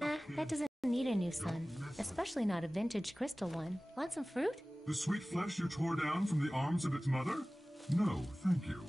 That doesn't need a new sun, especially not a vintage crystal one. Want some fruit? The sweet flesh you tore down from the arms of its mother? No, thank you.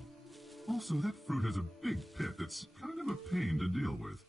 Also, that fruit has a big pit that's kind of a pain to deal with.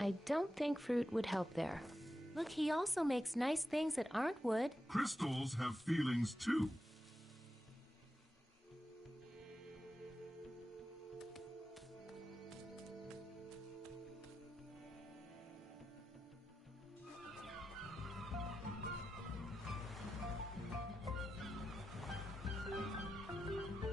I don't think fruit would help there. Look, he also makes nice things that aren't wood. Crystals have feelings too.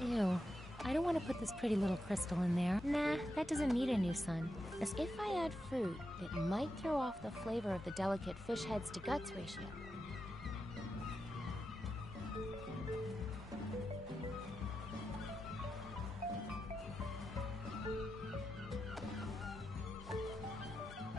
Ew. I don't want to put this pretty little crystal in there. Nah, that doesn't need a new sun. As if I add fruit, it might throw off the flavor of the delicate fish heads to guts ratio.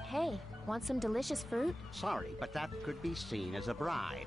Hey, want some delicious fruit? Sorry, but that could be seen as a bribe.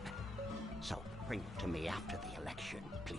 So bring it to me after the election, please.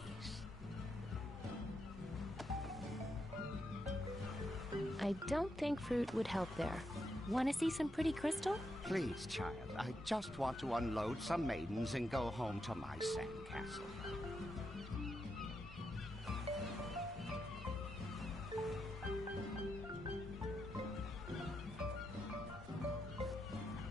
I don't think fruit would help there. Want to see some pretty crystal? Please, child, I just want to unload some maidens and go home to my sandcastle.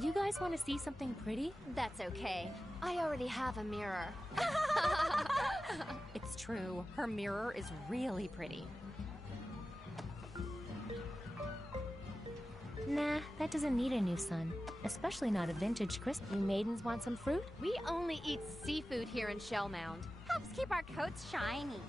You guys want to see something pretty? That's okay. I already have a mirror. It's true. Her mirror is really pretty. Nah, that doesn't need a new sun. Especially not a vintage crystal. You maidens want some fruit? We only eat seafood here in Shellmound. Helps keep our coats shiny.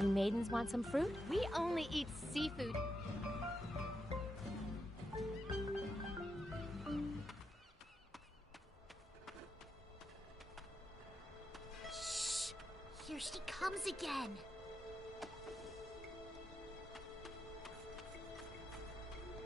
You maidens want some fruit? We only eat seafood. Shh! Here she comes again.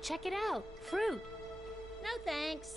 Check it out! Fruit! No thanks.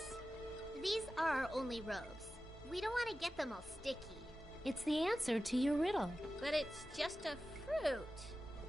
These are our only robes. We don't want to get them all sticky. It's the answer to your riddle. But it's just a fruit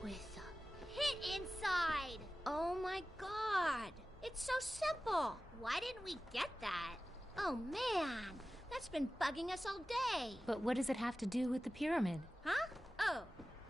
with a pit inside. Oh my god. It's so simple. Why didn't we get that? Oh man, that's been bugging us all day. But what does it have to do with the pyramid? Huh? Oh,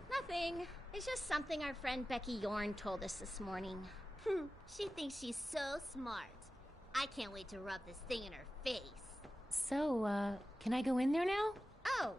nothing. It's just something our friend Becky Yorn told us this morning. She thinks she's so smart. I can't wait to rub this thing in her face. So, can I go in there now? Oh,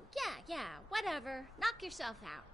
yeah, whatever. Knock yourself out.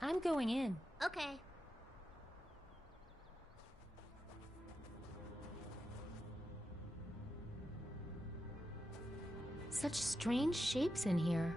I'm going in. Okay. Such strange shapes in here.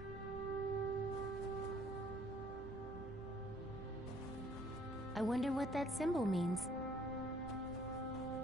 I wonder what that symbol means.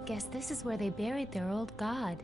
Guess this is where they buried their old god.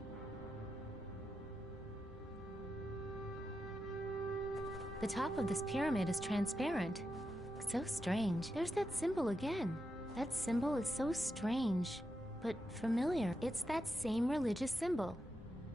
The top of this pyramid is transparent. So strange. There's that symbol again. That symbol is so strange, but familiar. It's that same religious symbol,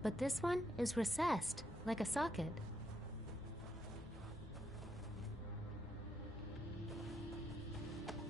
but this one is recessed, like a socket.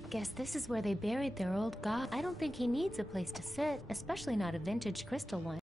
Guess this is where they buried their old god. I don't think he needs a place to sit, especially not a vintage crystal one.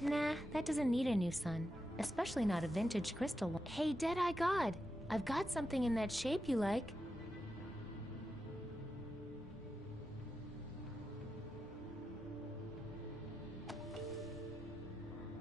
Nah, that doesn't need a new sun, especially not a vintage crystal one. Hey, Dead-Eye God, I've got something in that shape you like.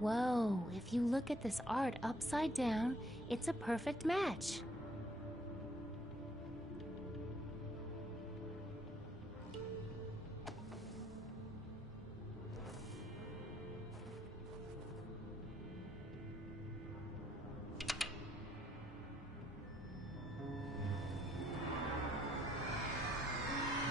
Whoa, if you look at this art upside down, it's a perfect match.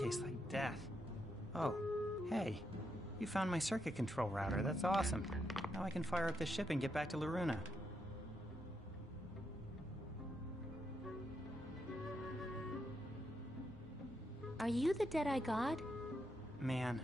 taste like death. Oh, hey. You found my circuit control router. That's awesome. Now I can fire up the ship and get back to Loruna. Are you the Deadeye God? Man,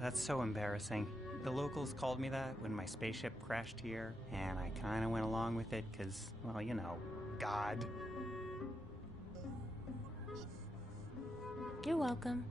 that's so embarrassing. The locals called me that when my spaceship crashed here, and I kinda went along with it because, well, you know, God. You're welcome.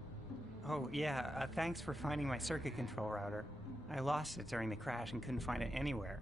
Oh, yeah, thanks for finding my circuit control router. I lost it during the crash and couldn't find it anywhere.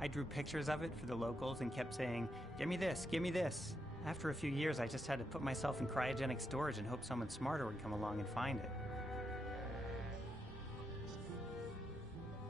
I drew pictures of it for the locals and kept saying, "Give me this, give me this." After a few years, I just had to put myself in cryogenic storage and hope someone smarter would come along and find it.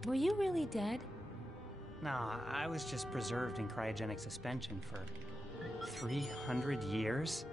Were you really dead? Nah, I was just preserved in cryogenic suspension for 300 years?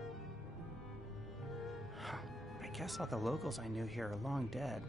I guess all the locals I knew here are long dead.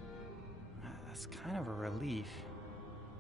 That's kind of a relief.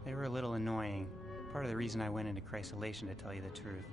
They were a little annoying. Part of the reason I went into crysolation, to tell you the truth.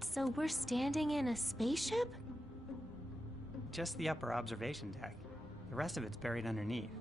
So we're standing in a spaceship? Just the upper observation deck. The rest of it's buried underneath.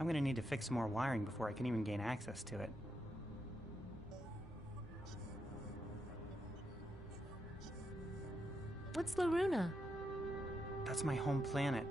I'm gonna need to fix some more wiring before I can even gain access to it. What's Loruna? That's my home planet.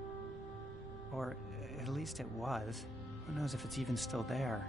Or at least it was. Who knows if it's even still there.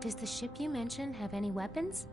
Does the ship you mentioned have any weapons?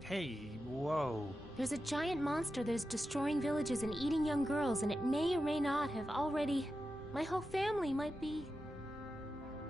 Hey, whoa. There's a giant monster that is destroying villages and eating young girls, and it may or may not have already... My whole family might be...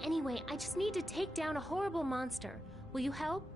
Anyway, I just need to take down a horrible monster. Will you help?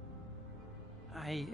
I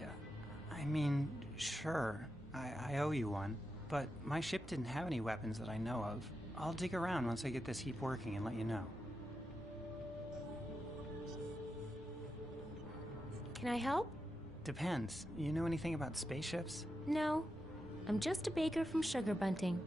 mean, sure. I owe you one. But my ship didn't have any weapons that I know of. I'll dig around once I get this heap working and let you know. Can I help? Depends. You know anything about spaceships? No. I'm just a baker from Sugar Bunting.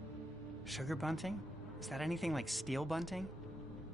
Sugar Bunting? Is that anything like Steel Bunting?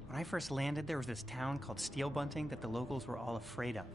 When I first landed, there was this town called Steel Bunting that the locals were all afraid of.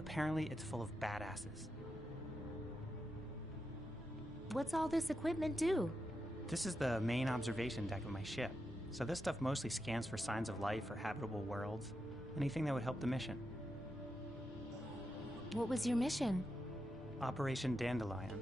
Apparently, it's full of badasses. What's all this equipment do? This is the main observation deck of my ship. So this stuff mostly scans for signs of life or habitable worlds. Anything that would help the mission. What was your mission? Operation Dandelion.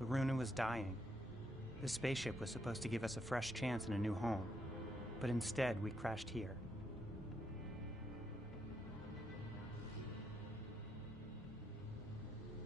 Loruna was dying. The spaceship was supposed to give us a fresh chance and a new home. But instead, we crashed here.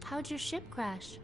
How'd your ship crash?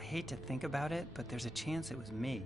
I hate to think about it, but there's a chance it was me.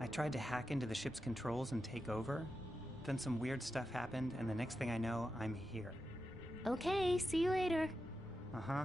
I tried to hack into the ship's controls and take over. Then some weird stuff happened, and the next thing I know, I'm here. Okay, see you later. Uh-huh.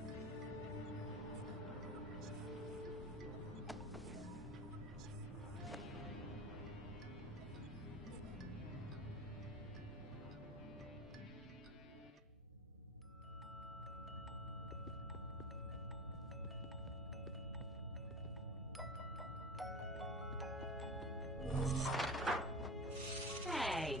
Hey,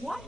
what?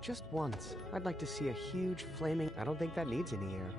Just once. I'd like to see a huge flaming... I don't think that needs any air.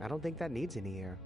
I don't think that needs any air.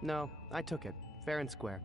No, I took it. Fair and square.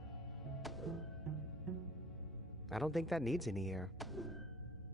I don't think that needs any air.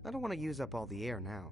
I don't want to use up all the air now.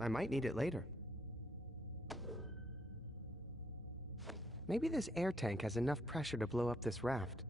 I might need it later. Maybe this air tank has enough pressure to blow up this raft.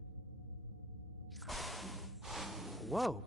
Whoa!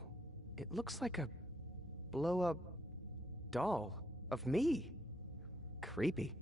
It looks like a blow-up doll of me. Creepy.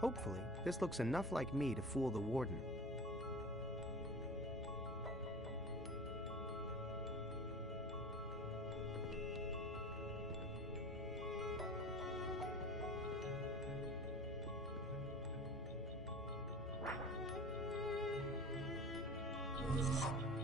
Hopefully, this looks enough like me to fool the warden.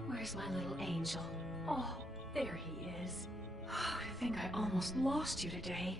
Where's my little angel? Oh, there he is. I think I almost lost you today.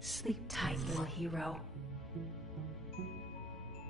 Sleep tight, little hero.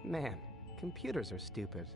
Man, computers are stupid.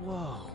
Whoa.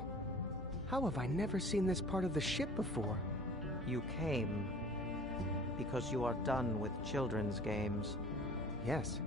How have I never seen this part of the ship before? You came because you are done with children's games. Yes.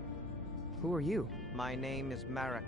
Who are you? My name is Marek,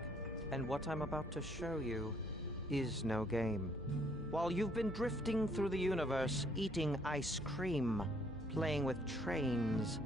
and what I'm about to show you is no game. While you've been drifting through the universe, eating ice cream, playing with trains,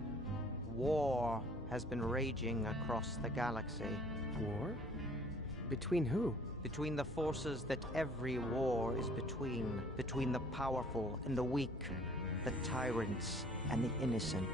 war has been raging across the galaxy. War? Between who? Between the forces that every war is between. Between the powerful and the weak, the tyrants and the innocent.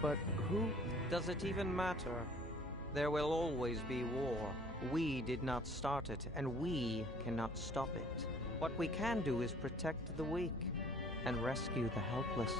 But who? Does it even matter? There will always be war. We did not start it, and we cannot stop it. What we can do is protect the weak and rescue the helpless.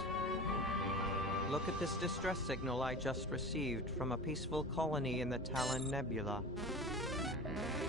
Look at this distress signal I just received from a peaceful colony in the Talon Nebula.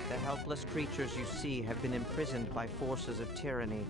The helpless creatures you see have been imprisoned by forces of tyranny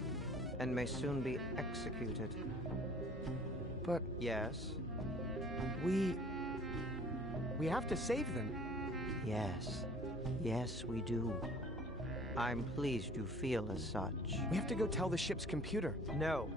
and may soon be executed. But... Yes? We have to save them. Yes. Yes, we do. I'm pleased you feel as such. We have to go tell the ship's computer. No.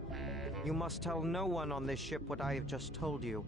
You must tell no one on this ship what I have just told you.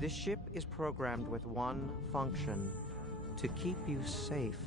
This ship is programmed with one function: to keep you safe.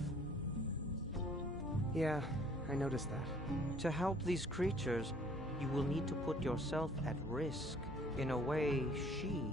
Yeah, I noticed that. To help these creatures, you will need to put yourself at risk in a way she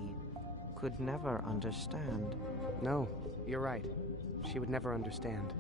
could never understand. No, you're right. She would never understand.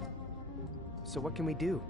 So what can we do?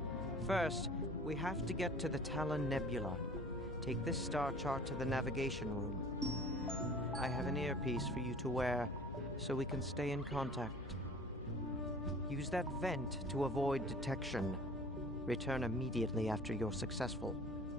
First, we have to get to the Talon Nebula. Take this star chart to the navigation room. I have an earpiece for you to wear, so we can stay in contact. Use that vent to avoid detection. Return immediately after you're successful.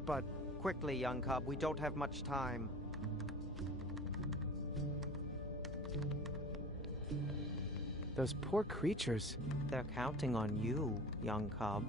But... Quickly, young cub, we don't have much time. Those poor creatures. They're counting on you, young cub.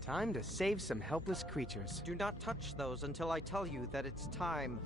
Time to save some helpless creatures. Do not touch those until I tell you that it's time.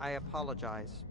I apologize.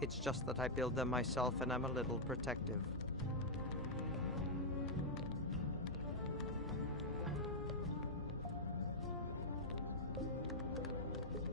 It's just that I build them myself and I'm a little protective.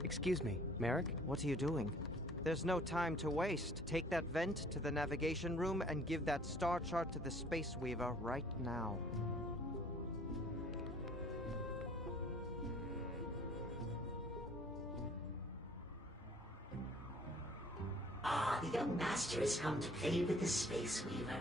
Excuse me, Marek? What are you doing? There's no time to waste. Take that vent to the navigation room and give that star chart to the Space Weaver right now. Ah, the young master has come to play with the Space Weaver.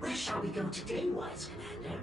Where shall we go today, wise commander?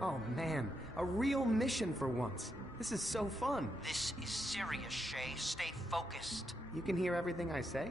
Oh man, a real mission for once. This is so fun. This is serious, Shay. Stay focused. You can hear everything I say?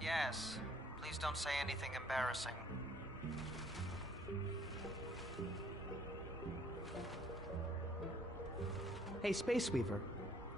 Yes. Please don't say anything embarrassing. Hey, Space Weaver.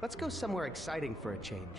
Let's go somewhere exciting for a change.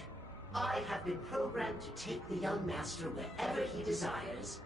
I have been programmed to take the young master wherever he desires,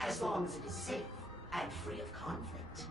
as long as it is safe and free of conflict.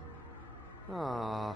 Ah.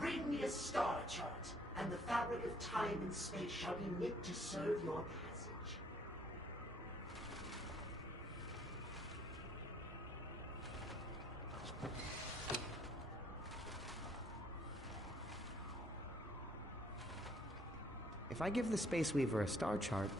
Bring me a star chart, and the fabric of time and space shall be knit to serve your passage. If I give the Space Weaver a star chart,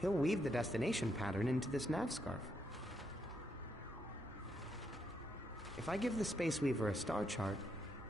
he'll weave the destination pattern into this nav scarf. If I give the Space Weaver a star chart,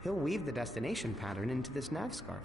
he'll weave the destination pattern into this nav scarf.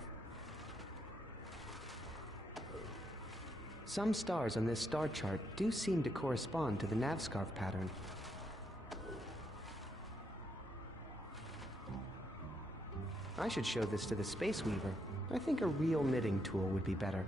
Some stars on this star chart do seem to correspond to the nav scarf pattern. I should show this to the Space Weaver. I think a real knitting tool would be better.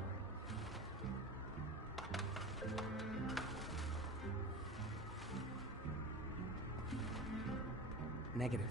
Negative.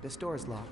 This door is locked.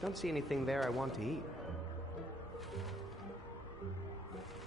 Don't see anything there I want to eat.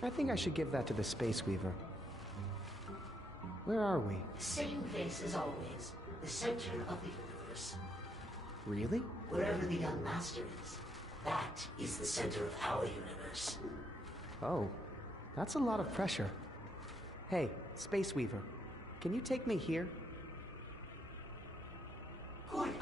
I think I should give that to the Space Weaver. Where are we? Same place as always. The center of the universe. Really? Wherever the young master is, that is the center of our universe. Oh, that's a lot of pressure. Hey, Space Weaver, can you take me here? Good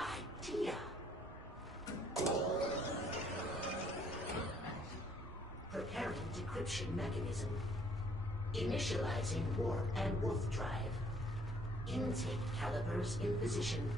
idea. Preparing decryption mechanism. Initializing warp and wolf drive. Intake calipers in position.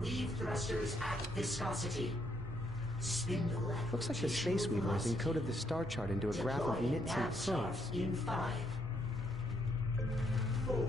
Weave thrusters at viscosity. Spindle at Looks like the Space Weaver has encoded the star chart into a graph of knits and furrows. In 5, 4,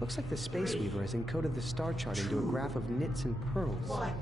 Looks like the Space Weaver has encoded the star chart into a graph of knits and pearls. 1.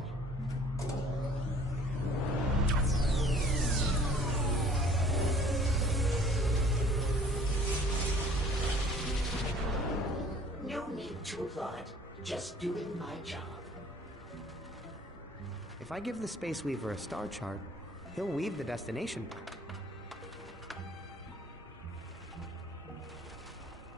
No need to applaud. Just doing my job. If I give the Space Weaver a star chart, he'll weave the destination.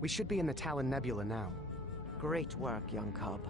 We should be in the Talon Nebula now. Great work, young cub.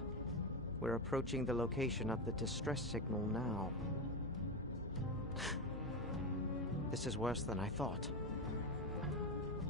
We're approaching the location of the distress signal now. This is worse than I thought.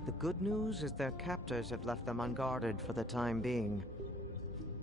The good news is their captors have left them unguarded for the time being.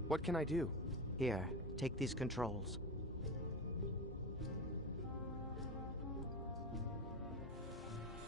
What can I do? Here, take these controls.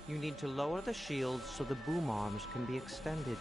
You need to lower the shields so the boom arms can be extended.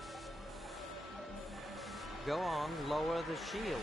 Go on, lower the shields.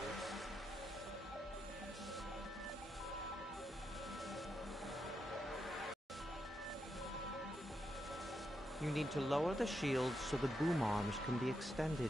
You need to lower the shields so the boom arms can be extended.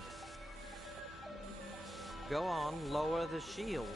Go on, lower the shields.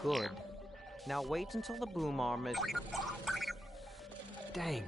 Good. Now wait until the boom arm is... Dang.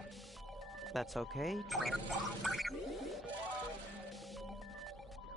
That's okay.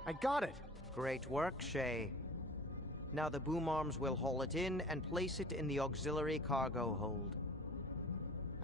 I got it! Great work, Shay. Now the boom arms will haul it in and place it in the auxiliary cargo hold.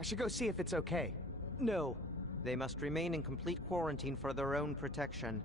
I should go see if it's okay. No. They must remain in complete quarantine for their own protection.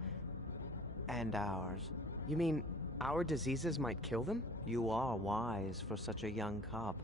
And ours. You mean our diseases might kill them? You are wise for such a young cub.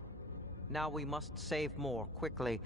Now we must save more, quickly,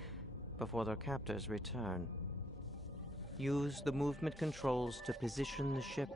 before their captors return. Use the movement controls to position the ship.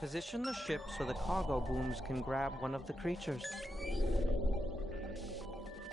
Position the ship so the cargo booms can grab one of the creatures.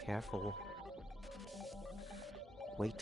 Careful. Wait.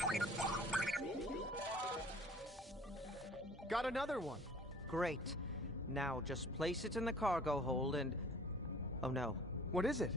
Got another one! Great. Now just place it in the cargo hold and... Oh no. What is it?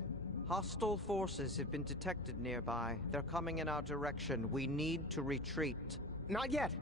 Hostile forces have been detected nearby. They're coming in our direction. We need to retreat. Not yet.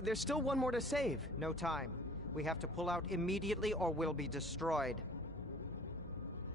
There's still one more to save. No time. We have to pull out immediately or we'll be destroyed.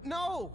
No!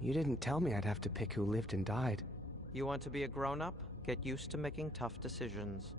You didn't tell me I'd have to pick who lived and died. You want to be a grown-up? Get used to making tough decisions.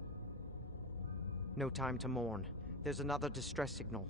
No time to mourn. There's another distress signal.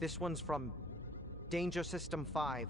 This one's from Danger System 5.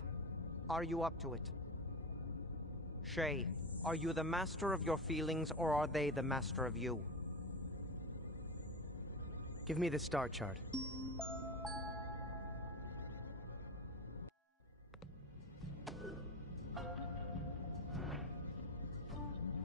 Are you up to it? Shay, are you the master of your feelings or are they the master of you? Give me the star chart.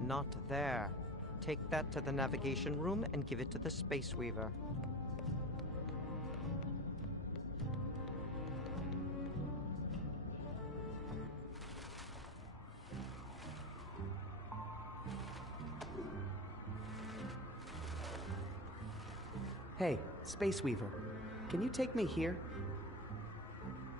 Not there. Take that to the navigation room and give it to the Space Weaver. Hey, Space Weaver, can you take me here?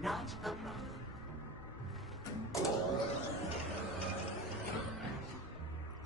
Not a problem.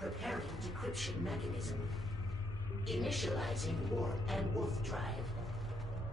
Preparing decryption mechanism. Initializing warp and wolf drive.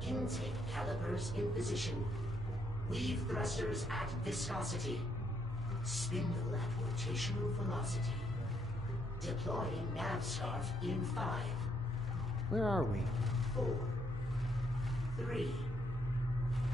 Intake calipers in position. Weave thrusters at viscosity. Spindle at rotational velocity. Deploying nav scarf in 5. Where are we? 4, 3,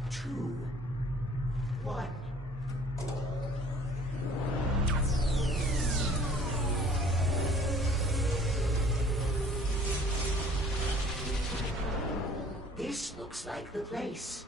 2, 1. This looks like the place.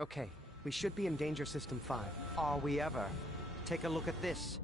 Okay, we should be in Danger System 5. Are we ever? Take a look at this.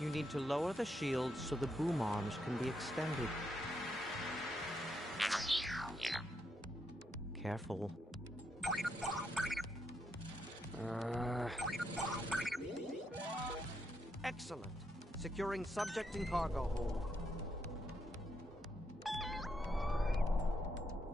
You need to lower the shields so the boom arms can be extended. Careful. Excellent. Securing subject and cargo hold.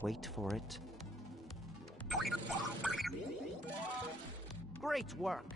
Wait for it. Great work!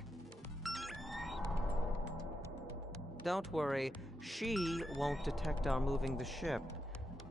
Don't worry, she won't detect our moving the ship.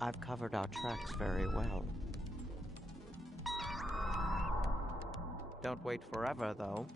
I've covered our tracks very well. Don't wait forever, though.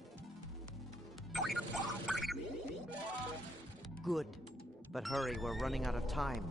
Good. But hurry, we're running out of time.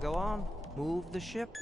Go on, move the ship.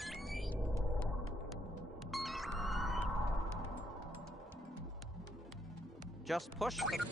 Just push the...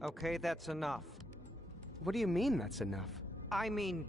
Okay, that's enough. What do you mean that's enough? I mean,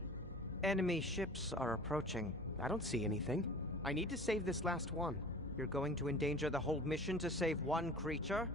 enemy ships are approaching. I don't see anything. I need to save this last one. You're going to endanger the whole mission to save one creature?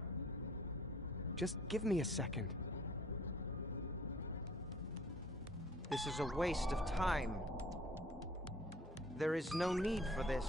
Just give me a second. This is a waste of time. There is no need for this.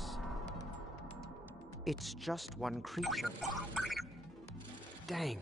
It's just one creature. Dang.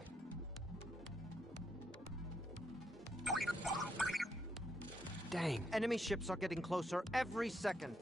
Dang. Enemy ships are getting closer every second.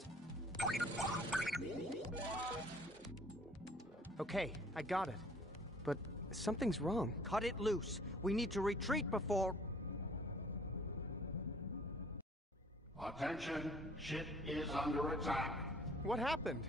Okay, I got it. But something's wrong. Cut it loose. We need to retreat before... Attention, ship is under attack. What happened?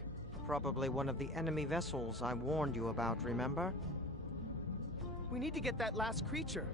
Probably one of the enemy vessels I warned you about, remember? We need to get that last creature.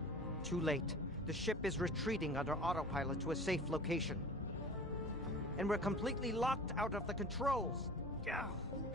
Too late. The ship is retreating under autopilot to a safe location. And we're completely locked out of the controls.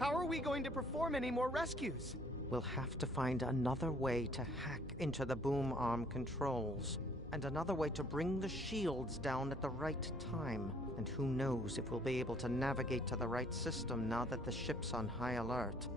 How are we going to perform any more rescues? We'll have to find another way to hack into the boom arm controls. And another way to bring the shields down at the right time. And who knows if we'll be able to navigate to the right system now that the ship's on high alert.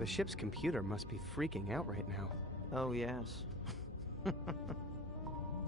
The ship's computer must be freaking out right now. Oh, yes.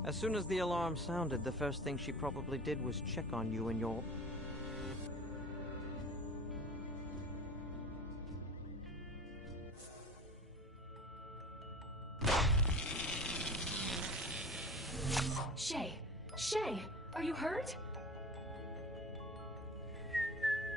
As soon as the alarm sounded, the first thing she probably did was check on you and your... Shay, are you hurt?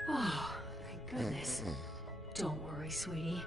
Oh, thank goodness. Don't worry, sweetie.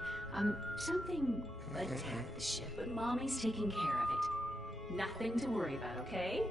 Something attacked the ship, but Mommy's taking care of it. Nothing to worry about, okay?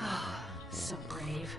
Ah, so brave.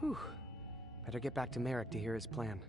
Whew. Better get back to Merrick to hear his plan.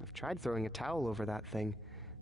I've tried throwing a towel over that thing,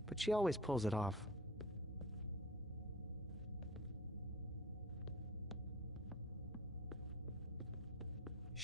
but she always pulls it off.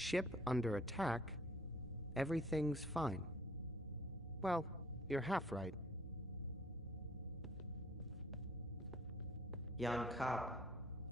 ship under attack, everything's fine. Well, you're half right. Young cub,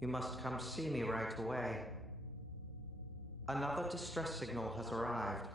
you must come see me right away. Another distress signal has arrived.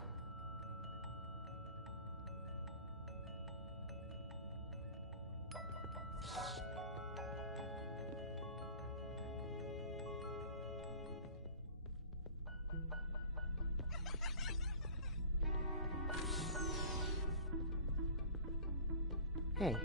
Hey,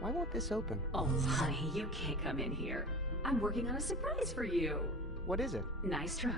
why won't this open? Oh, honey, you can't come in here. I'm working on a surprise for you. What is it? Nice try.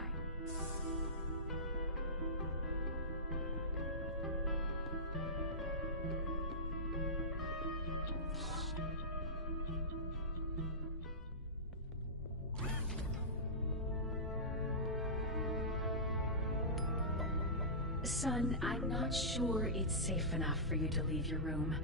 Son, I'm not sure it's safe enough for you to leave your room.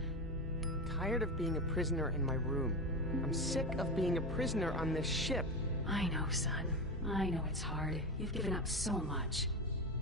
Tired of being a prisoner in my room. I'm sick of being a prisoner on this ship. I know, son. I know it's hard. You've given up so much.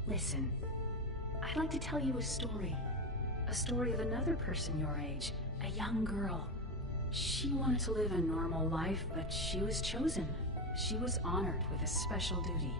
Listen, I'd like to tell you a story. A story of another person your age. A young girl. She wanted to live a normal life, but she was chosen. She was honored with a special duty.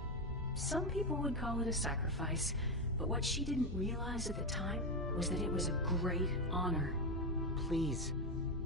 Some people would call it a sacrifice, but what she didn't realize at the time was that it was a great honor. Please.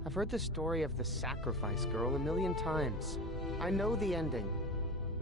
I've heard the story of the Sacrifice Girl a million times. I know the ending.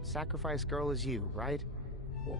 The Sacrifice Girl is you, right?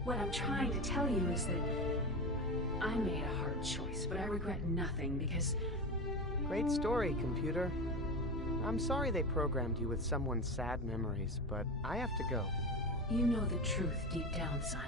What I'm trying to tell you is that I made a hard choice, but I regret nothing because... Great story, computer. I'm sorry they programmed you with someone's sad memories, but I have to go. You know the truth deep down, son.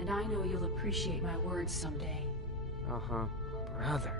And I know you'll appreciate my words someday. Uh-huh. Brother.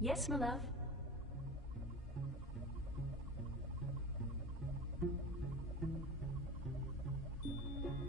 Yes, my love?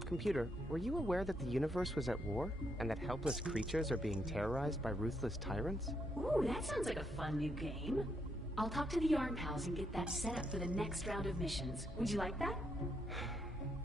Computer, were you aware that the universe was at war? And that helpless creatures are being terrorized by ruthless tyrants? Ooh, that sounds like a fun new game. I'll talk to the Yarn Pals and get that set up for the next round of missions. Would you like that?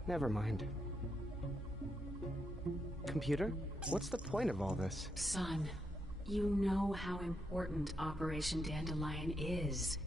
Never mind. Computer, what's the point of all this? Son, you know how important Operation Dandelion is.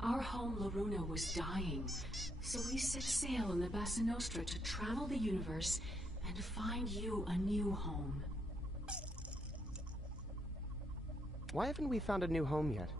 Our home, Loruna, was dying, so we set sail in the Bassa Nostra to travel the universe and find you a new home. Why haven't we found a new home yet?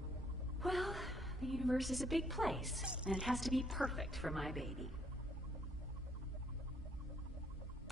Well, the universe is a big place, and it has to be perfect for my baby.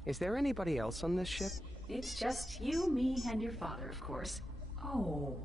Is there anybody else on this ship? It's just you, me, and your father, of course. Oh,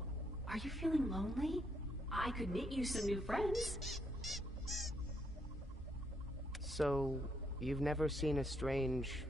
are you feeling lonely? I could knit you some new friends. So, you've never seen a strange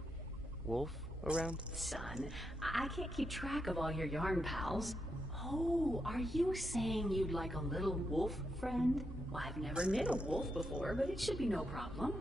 wolf around? Son, I can't keep track of all your Yarn Pals. Oh, are you saying you'd like a little wolf friend? Well, I've never knit a wolf before, but it should be no problem.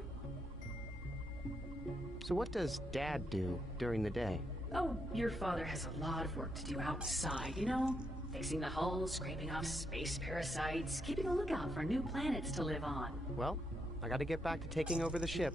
So what does Dad do during the day? Oh, your father has a lot of work to do outside, you know? Fixing the hull, scraping off space parasites, keeping a lookout for new planets to live on. Well, I gotta get back to taking over the ship.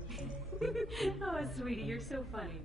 Oh, sweetie, you're so funny.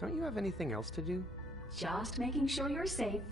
Don't you have anything else to do? Just making sure you're safe.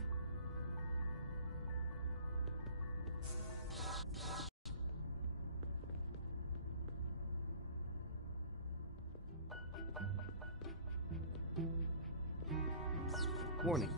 Warning.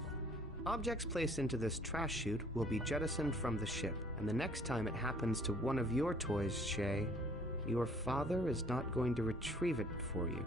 Objects placed into this trash chute will be jettisoned from the ship, and the next time it happens to one of your toys, Shay, your father is not going to retrieve it for you.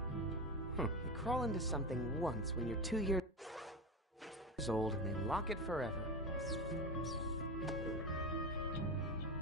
You crawl into something once when you're 2 years old and they lock it forever.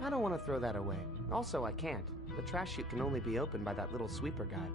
I don't want to throw that away. Also, I can't. The trash chute can only be opened by that little sweeper guy.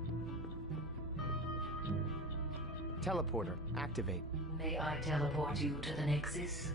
Teleporter, activate. May I teleport you to the Nexus?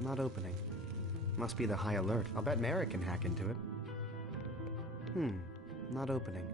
Not opening. Must be the high alert. I'll bet Merrick can hack into it. Not opening.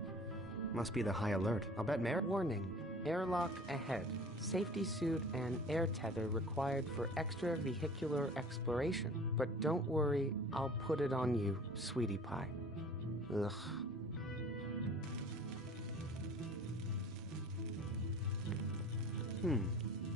Must be the high alert. I'll bet Merrick... Warning. Airlock ahead. Safety suit and air tether required for extra vehicular exploration. But don't worry, I'll put it on you, sweetie pie. Ugh.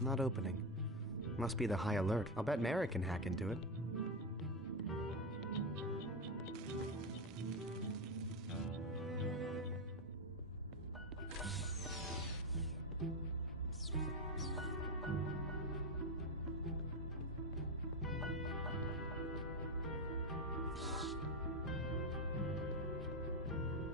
Not opening. Must be the high alert. I'll bet Merrick can hack into it.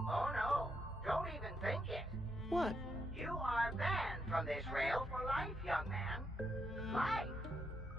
Oh no, don't even think it. What? You are banned from this rail for life, young man. Life.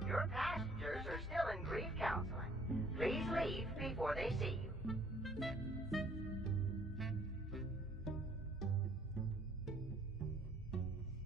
Your passengers are still in grief counseling. Please leave before they see you.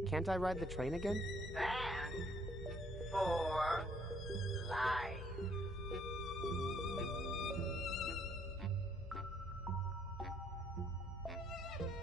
Can't I ride the train again? Banned for life.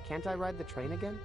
Can't I ride the train again?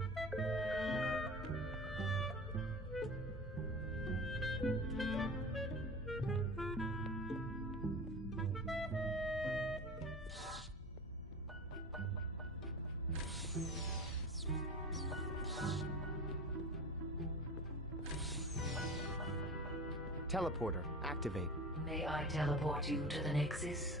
Teleporter, activate. May I teleport you to the Nexus?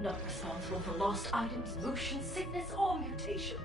Not responsible for lost items, motion sickness, or mutations.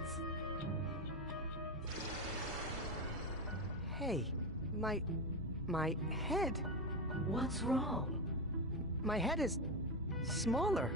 Hey, my head. What's wrong? My head is smaller.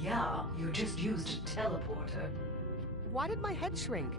Yeah, you just used a teleporter. Why did my head shrink?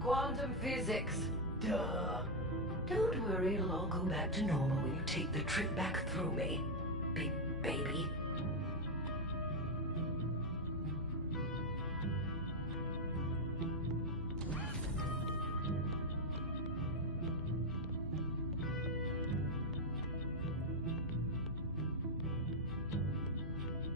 Quantum physics. Duh. Don't worry, it'll all go back to normal when you take the trip back through me, big baby.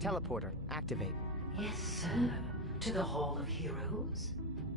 Teleporter, activate. Yes, sir. To the Hall of Heroes?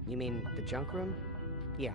You mean the junk room? Yeah.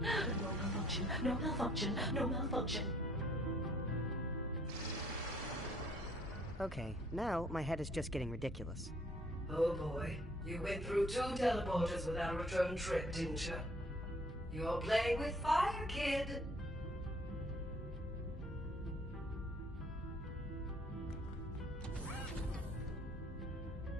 No malfunction, no malfunction, no malfunction. Okay, now my head is just getting ridiculous. Oh boy, you went through 2 teleporters without a return trip, didn't you? You're playing with fire, kid.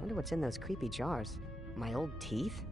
Wonder what's in those creepy jars. My old teeth?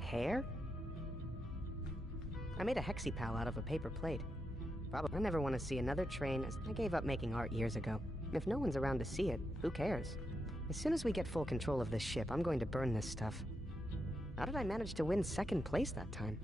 Hair? I made a hexipal out of a paper plate. Probably I never want to see another train. I gave up making art years ago. If no one's around to see it, who cares? As soon as we get full control of this ship, I'm going to burn this stuff. How did I manage to win 2nd place that time?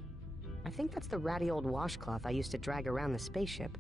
I think that's the ratty old washcloth I used to drag around the spaceship.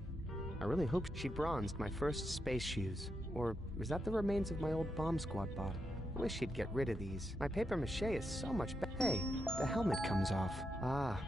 I really hope she bronzed my first space shoes. Or was that the remains of my old bomb squad bot? I wish she'd get rid of these. My paper mache is so much better. Hey, the helmet comes off. Ah,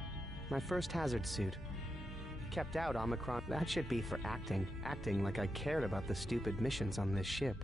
my first hazard suit. kept out Omicron. That should be for acting. Acting like I cared about the stupid missions on this ship.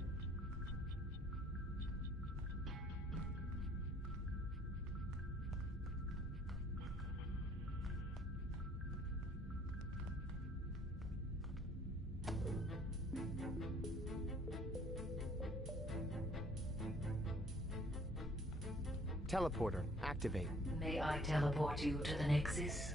Teleporter, activate. May I teleport you to the Nexus?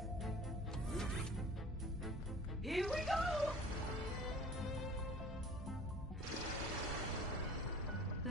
Here we go!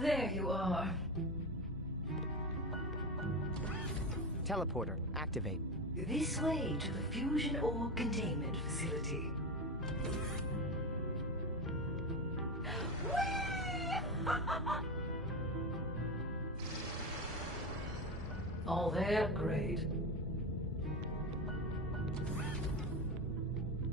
There you are. Teleporter, activate. This way to the fusion orb containment facility. Whee! All there, great.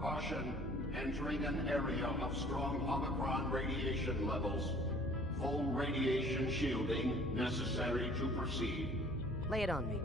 Caution, entering an area of strong Omicron radiation levels. Full radiation shielding necessary to proceed. Lay it on me.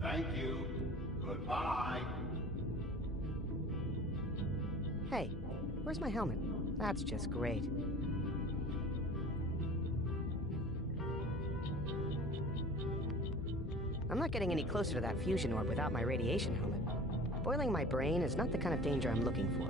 Thank you. Goodbye. Hey, where's my helmet? That's just great. I'm not getting any closer to that fusion orb without my radiation helmet. Boiling my brain is not the kind of danger I'm looking for.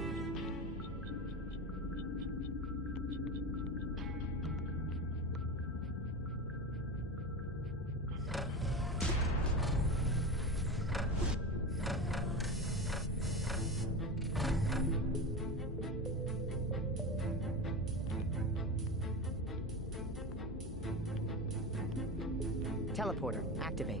Teleporter, activate.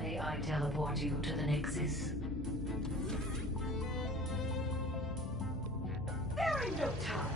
May I teleport you to the Nexus? There ain't no time.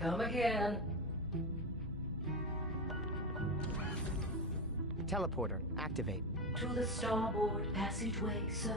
Come again. Teleporter, activate. To the starboard passageway, sir.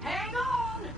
Hang on!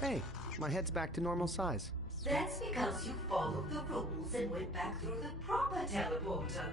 Hey, my head's back to normal size. That's because you followed the rules and went back through the proper teleporter.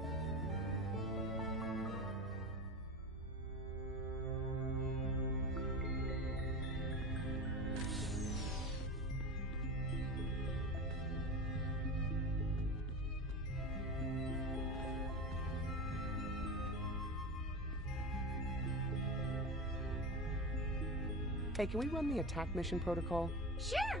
Hey, can we run the attack mission protocol? Sure.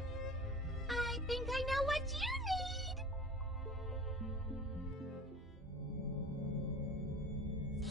I think I know what you need.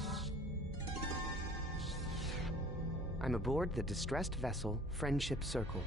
I'm aboard the distressed vessel, Friendship Circle.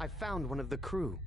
I found one of the crew.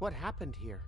What happened here?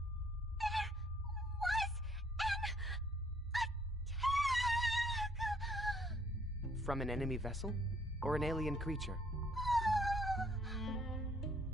From an enemy vessel? Or an alien creature?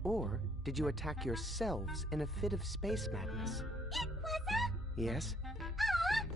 Or did you attack yourselves in a fit of space madness? It was a... Yes? attack!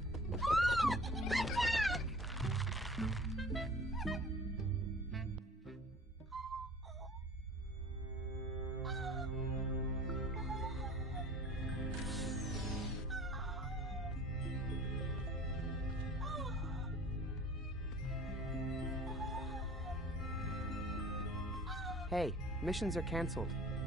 Hey, missions are canceled.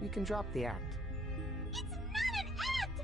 You can drop the act. It's not an act!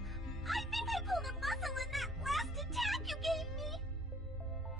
I think I pulled a muscle in that last attack you gave me!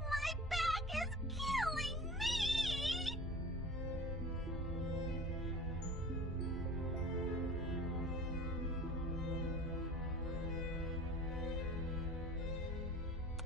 My back is killing me!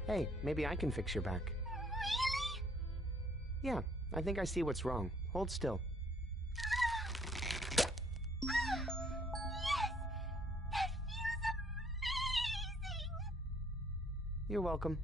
Hey, maybe I can fix your back. Really? Yeah, I think I see what's wrong. Hold still. Yes! That feels amazing! You're welcome.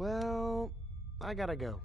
Well, I gotta go.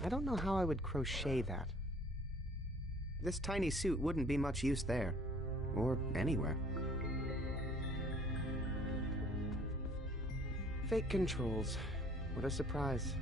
I don't know how I would crochet that. This tiny suit wouldn't be much use there. Or anywhere. Fake controls. What a surprise.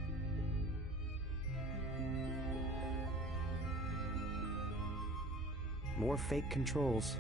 More fake controls.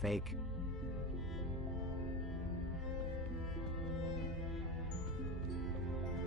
Fake.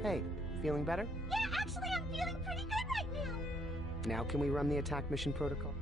Hey, feeling better? Yeah, actually, I'm feeling pretty good right now. Now can we run the attack mission protocol?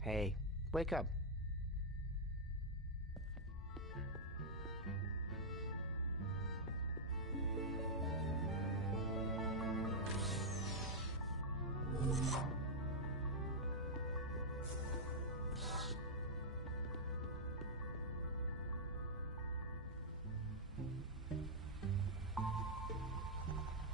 Hey, wake up.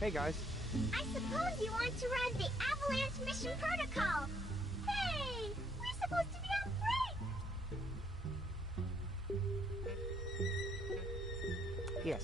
Hey guys. I suppose you want to run the Avalanche Mission Protocol. Hey, we're supposed to be on break. Yes.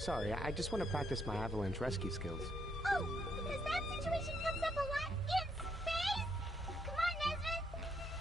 Sorry, I just want to practice my avalanche rescue skills. Oh, because that situation comes up a lot in space. Come on, Nesmith.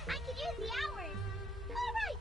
I could use the hours. All right,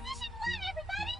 Position 1, everybody.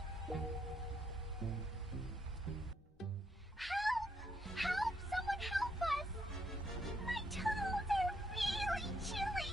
Help! Help! Someone help us! My toes are really chilly.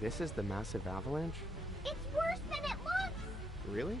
This is the massive avalanche? It's worse than it looks. Really?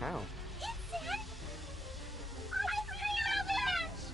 How? It said ice cream avalanche!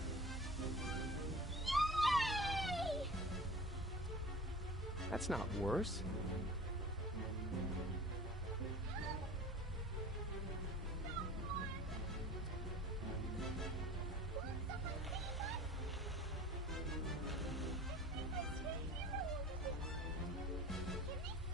Yay! That's not worse.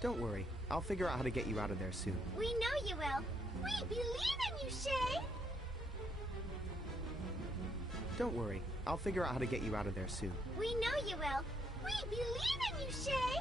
Don't worry. I'll figure out how to get you out of there soon. We know you will. We believe in you, Shay. Don't worry. I'll figure out how to get you out of there soon. We know you will. We believe in you, Shay.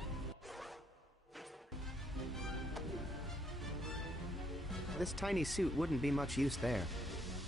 This tiny suit wouldn't be much use there.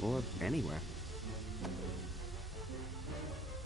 Or anywhere.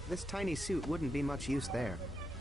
This tiny suit wouldn't be much use there.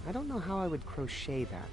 I don't know how I would crochet that.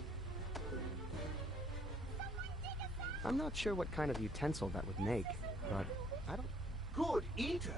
I'm not sure what kind of utensil that would make, but I don't... Good eater!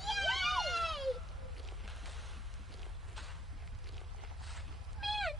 Yay! Man,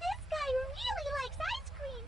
this guy really likes ice cream.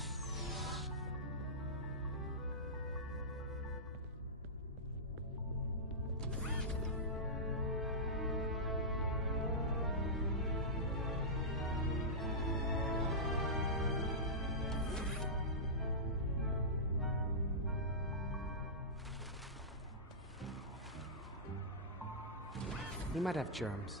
He might have germs.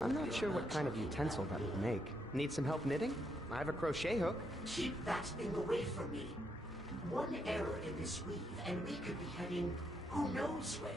I'm not sure what kind of utensil that would make. Need some help knitting? I have a crochet hook. Keep that thing away from me. One error in this weave, and we could be heading who knows where.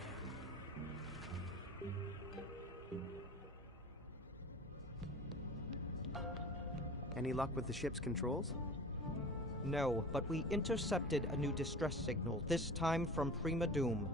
Any luck with the ship's controls? No, but we intercepted a new distress signal, this time from Prima Doom.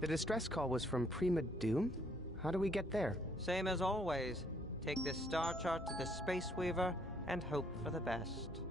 The distress call was from Prima Doom? How do we get there? Same as always. Take this star chart to the Space Weaver and hope for the best.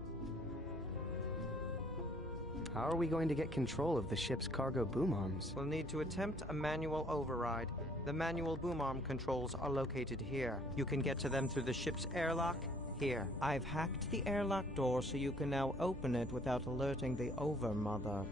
How are we going to get control of the ship's cargo boom arms? We'll need to attempt a manual override. The manual boom arm controls are located here. You can get to them through the ship's airlock here. I've hacked the airlock door so you can now open it without alerting the Overmother.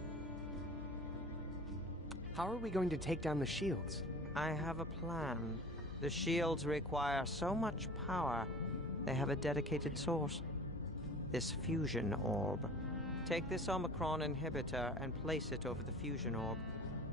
How are we going to take down the shields? I have a plan. The shields require so much power, they have a dedicated source. This fusion orb. Take this Omicron inhibitor and place it over the fusion orb.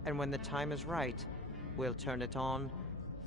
And when the time is right, we'll turn it on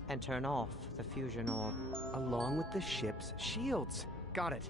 and turn off the fusion orb. Along with the ship's shields. Got it.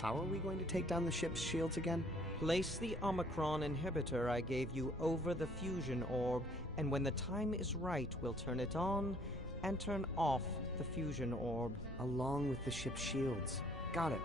How are we going to take down the ship's shields again? Place the Omicron inhibitor I gave you over the fusion orb, and when the time is right, we'll turn it on and turn off the fusion orb. Along with the ship's shields. Got it.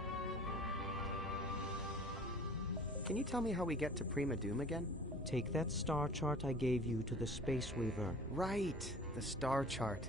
Can you tell me how we get to Prima Doom again? Take that star chart I gave you to the Space Weaver. Right, the star chart.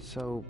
So,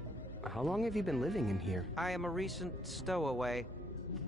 how long have you been living in here? I am a recent stowaway.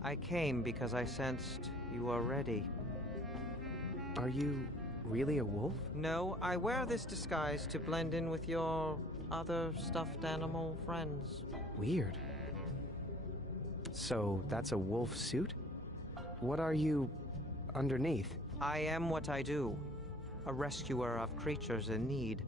I came because I sensed you were ready. Are you really a wolf? No, I wear this disguise to blend in with your other stuffed animal friends. Weird. So, that's a wolf suit? What are you underneath? I am what I do. A rescuer of creatures in need.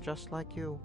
Just like you.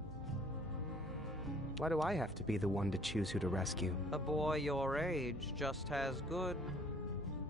Why do I have to be the one to choose who to rescue? A boy your age just has good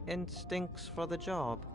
instincts for the job.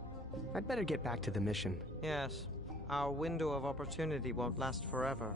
I'd better get back to the mission. Yes, our window of opportunity won't last forever.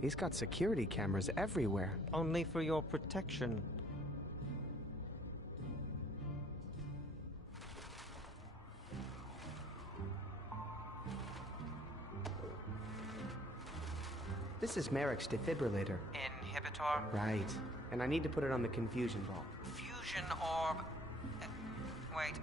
He's got security cameras everywhere. Only for your protection. This is Merrick's defibrillator. Inhibitor? Right. And I need to put it on the confusion ball. Fusion orb. Wait,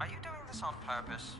are you doing this on purpose?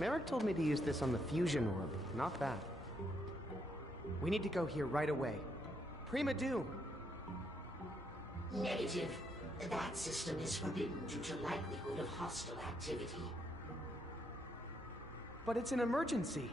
Merrick told me to use this on the fusion orb, not that. We need to go here right away. Prima Doom! Negative. That system is forbidden due to likelihood of hostile activity. But it's an emergency.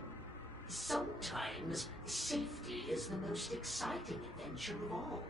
Sometimes safety is the most exciting adventure of all.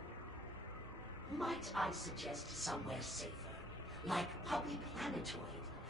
Might I suggest somewhere safer? Like Puppy Planetoid,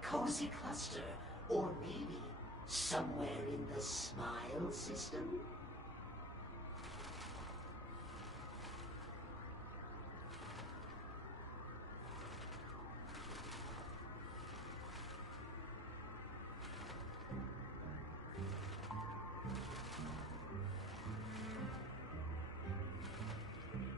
Cozy Cluster, or maybe somewhere in the Smile system?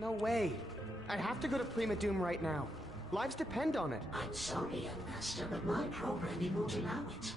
No way. I have to go to Prima Doom right now. Lives depend on it. I'm sorry, young master, but my programming won't allow it.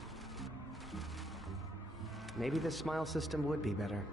Maybe the Smile system would be better.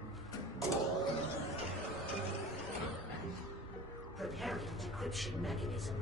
Preparing decryption mechanism.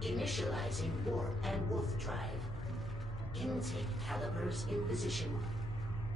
Initializing warp and wolf drive. Intake calipers in position.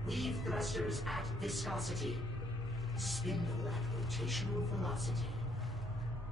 Weave thrusters at viscosity. Spindle at rotational velocity.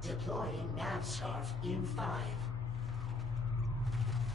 Deploying nav scarf in 5,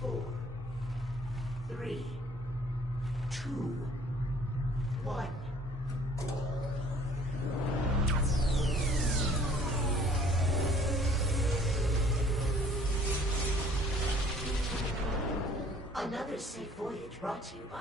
4, 3, 2, 1. Another safe voyage brought to you by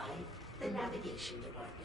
the Navigation Department.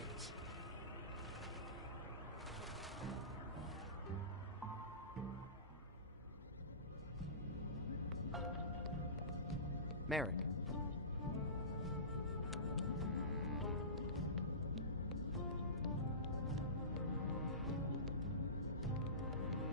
Merrick.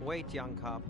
Wait, young cop.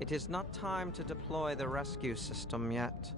It is not time to deploy the rescue system yet.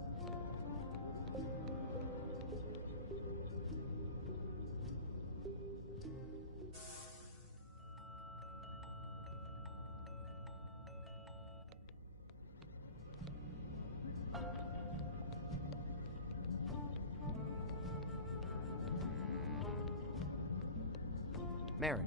Merrick,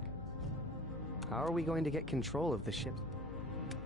how are we going to get control of the ship?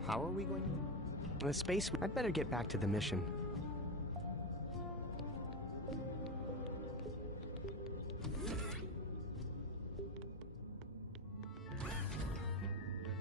How are we going to... The space... I'd better get back to the mission.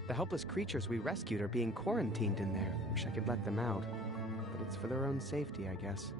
The helpless creatures we rescued are being quarantined in there. Wish I could let them out. But it's for their own safety, I guess.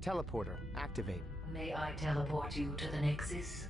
Teleporter, activate. May I teleport you to the Nexus?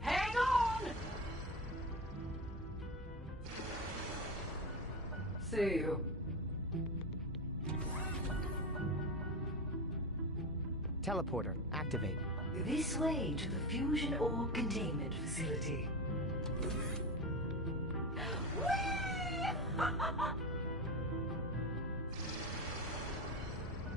Hang on! See you. Teleporter, activate. This way to the fusion orb containment facility.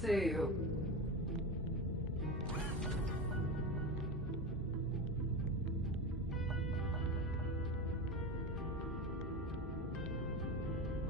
See you.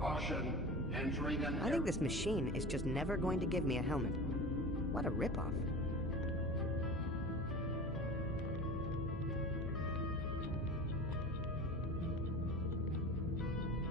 Caution, entering an... I think this machine is just never going to give me a helmet. What a ripoff.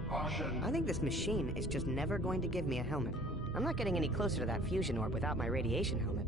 Caution. I think this machine is just never going to give me a helmet. I'm not getting any closer to that fusion orb without my radiation helmet.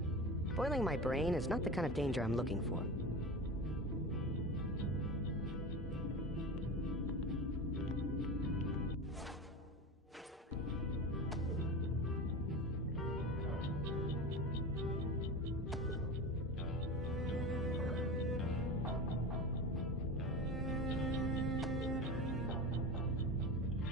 Boiling my brain is not the kind of danger I'm looking for.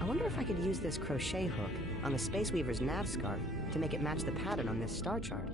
I wonder if I could use this crochet hook on the Space Weaver's nav scarf to make it match the pattern on this star chart.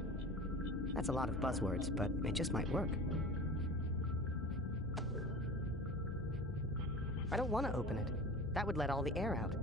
That's a lot of buzzwords, but it just might work. I don't want to open it. That would let all the air out.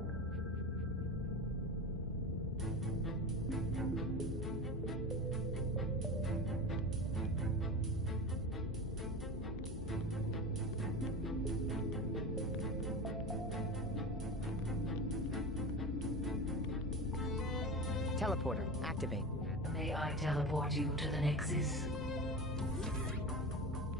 Teleporter, activate. May I teleport you to the Nexus?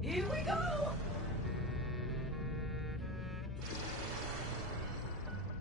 Here we go!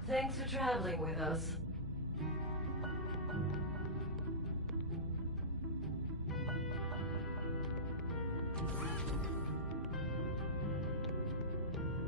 Thanks for traveling with us.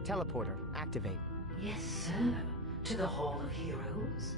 Teleporter, activate. Yes, sir. To the Hall of Heroes?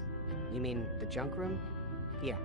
You mean the junk room? Yeah.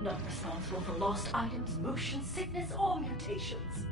Not responsible for lost items, motion sickness, or mutations.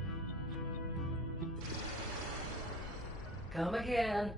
Come again.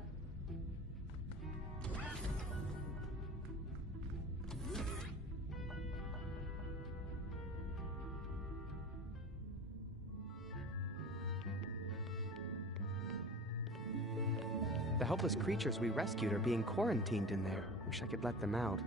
The helpless creatures we rescued are being quarantined in there. Wish I could let them out.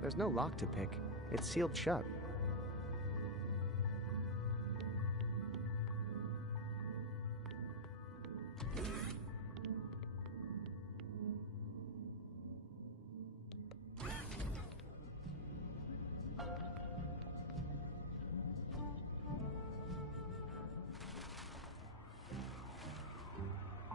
There's no lock to pick. It's sealed shut.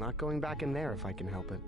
Not going back in there if I can help it.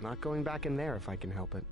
Not going back in there if I can help it.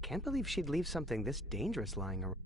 Can't believe she'd leave something this dangerous lying around.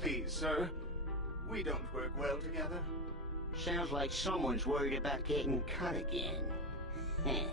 Please, sir. We don't work well together. Sounds like someone's worried about getting cut again. Heh.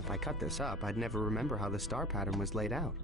If I cut this up, I'd never remember how the star pattern was laid out.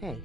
Hey,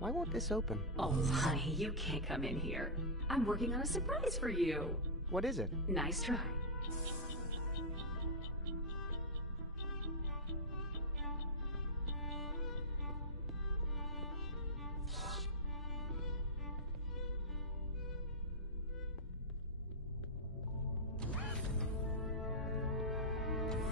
why won't this open? Oh, honey, you can't come in here. I'm working on a surprise for you. What is it? Nice try.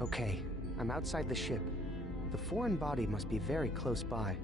Okay, I'm outside the ship. The foreign body must be very close by.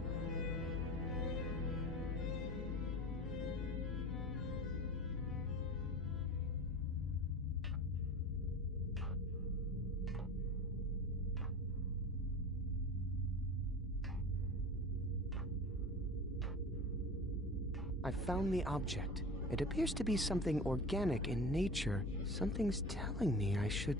I found the object. It appears to be something organic in nature. Something's telling me I should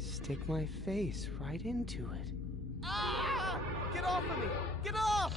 stick my face right into it. Ah! Get off of me! Get off!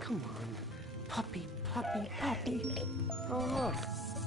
Come on. Puppy, puppy, puppy. Oh, look.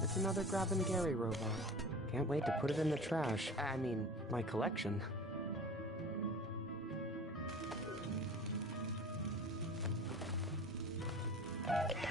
It's another Grab and Gary robot. Can't wait to put it in the trash. I mean, my collection.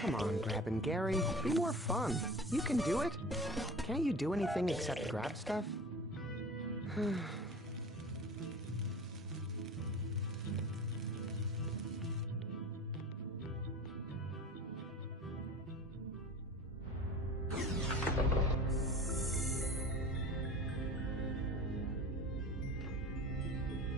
Come on, Grab and Gary. Be more fun. You can do it. Can't you do anything except grab stuff?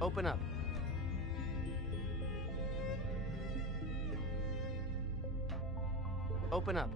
Open up. Open up.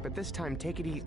But this time, take it easy.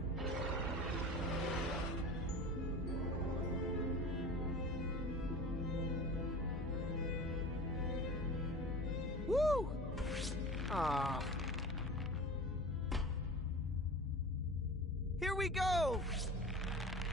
we go!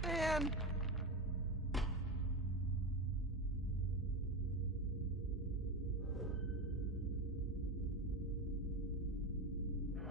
Man!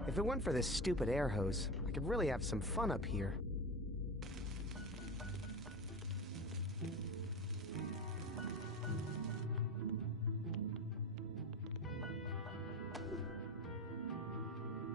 If it weren't for this stupid air hose, I could really have some fun up here.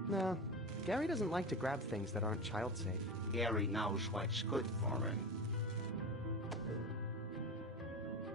No, Gary doesn't like to grab things that aren't child-safe. Gary knows what's good for him.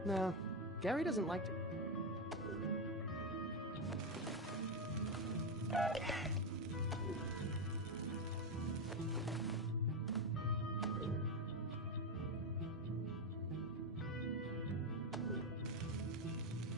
No, Gary doesn't like to...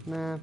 Nah,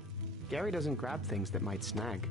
Gary doesn't grab things that might snag.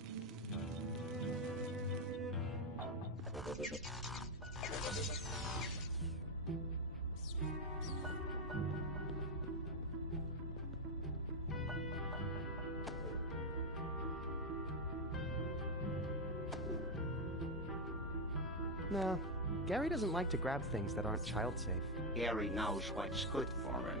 No, Gary doesn't like to grab things that aren't child-safe. Gary knows what's good for him.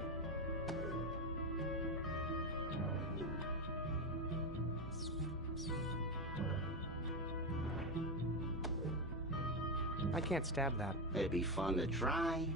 I can't stab that. It'd be fun to try.